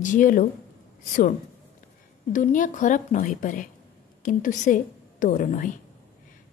ଝିଅଲୋ ଶୁଣ, ଦୁନିଆ ଖରାପ ନ ହେଇପାରେ, କିନ୍ତୁ ସେ ତୋର ନୁହେଁ।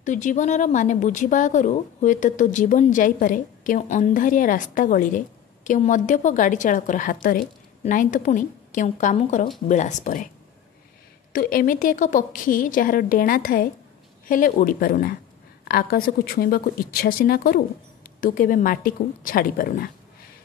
ତୁ ଜୀବନର ମାନେ ବୁଝିବା ଆଗରୁ ହୁଏତ ତୋ ଜୀବନ ଯାଇପାରେ କେଉଁ ଅନ୍ଧାରିଆ ରାସ୍ତା ଗଳିରେ, କେଉଁ ମଦ୍ୟପ ଗାଡ଼ି ଚାଳକର ହାତରେ, ନାଇଁ ତ ପୁଣି କେଉଁ କାମୁକର ବିଳାସ ପରେ। ତୁ ଏମିତି ଏକ ପକ୍ଷୀ ଯାହାର ଡେଣା ଥାଏ ହେଲେ ଉଡ଼ିପାରୁନା, ଆକାଶକୁ ଛୁଇଁବାକୁ ଇଚ୍ଛା ସିନା କରୁ, ତୁ କେବେ ମାଟିକୁ ଛାଡ଼ି ପାରୁନା।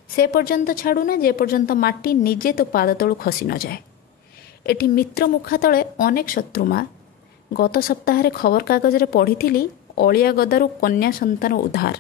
ସେ ପର୍ଯ୍ୟନ୍ତ ଛାଡ଼ୁନା ଯେ ପର୍ଯ୍ୟନ୍ତ ମାଟି ନିଜେ ତୋ ପାଦ ତଳୁ ଖସି ନଯାଏ। ଏଠି ମିତ୍ର ମୁଖା ତଳେ ଅନେକ ଶତ୍ରୁ ମା। ଗତ ସପ୍ତାହରେ ଖବରକାଗଜରେ ପଢ଼ିଥିଲି ଅଳିଆ ଗଦାରୁ କନ୍ୟା ସନ୍ତାନ ଉଦ୍ଧାର।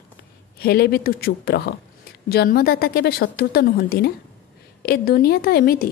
ହେଲେ ବି ତୁ ଚୁପ୍ ରହ। ଜନ୍ମଦାତା କେବେ ଶତ୍ରୁ ତ ନୁହନ୍ତି ନା। ଏ ଦୁନିଆ ତ ଏମିତି,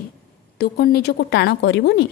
ତୁ କ'ଣ ନିଜକୁ ଟାଣ କରିବୁନି,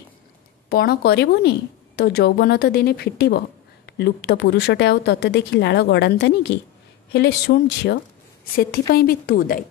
ପଣ କରିବୁନି? ତୋ ଯୌବନ ତ ଦିନେ ଫିଟିବ। ଲୁପ୍ତ ପୁରୁଷଟେ ଆଉ ତତେ ଦେଖି ଲାଳ ଗଡ଼ାନ୍ତାନି କି? ହେଲେ ଶୁଣ ଝିଅ, ସେଥିପାଇଁ ବି ତୁ ଦାୟୀ।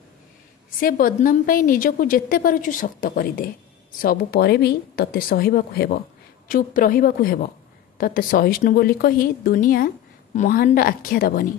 ସେ ବଦନାମ ପାଇଁ ନିଜକୁ ଯେତେ ପାରୁଛୁ ଶକ୍ତ କରିଦେ। ସବୁ ପରେ ବି ତତେ ସହିବାକୁ ହେବ, ଚୁପ୍ ରହିବାକୁ ହେବ। ତତେ ସହିଷ୍ଣୁ ବୋଲି କହି ଦୁନିଆ ମହାଣ୍ଡ ଆଖ୍ୟା ଦେବନି।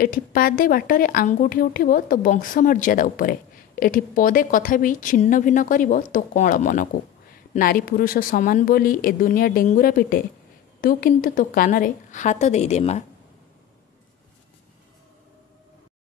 ଏଠି ପାଦେ ବାଟରେ ଆଙ୍ଗୁଠି ଉଠିବ ତୋ ବଂଶ ମର୍ଯ୍ୟାଦା ଉପରେ। ଏଠି ପଦେ କଥା ବି ଛିନ୍ନ ଭିନ୍ନ କରିବ ତୋ କଅଁଳ ମନକୁ। ନାରୀ ପୁରୁଷ ସମାନ ବୋଲି ଏ ଦୁନିଆ ଡେଙ୍ଗୁରା ପିଟେ, ତୁ କିନ୍ତୁ ତୋ କାନରେ ହାତ ଦେଇଦେ ମା।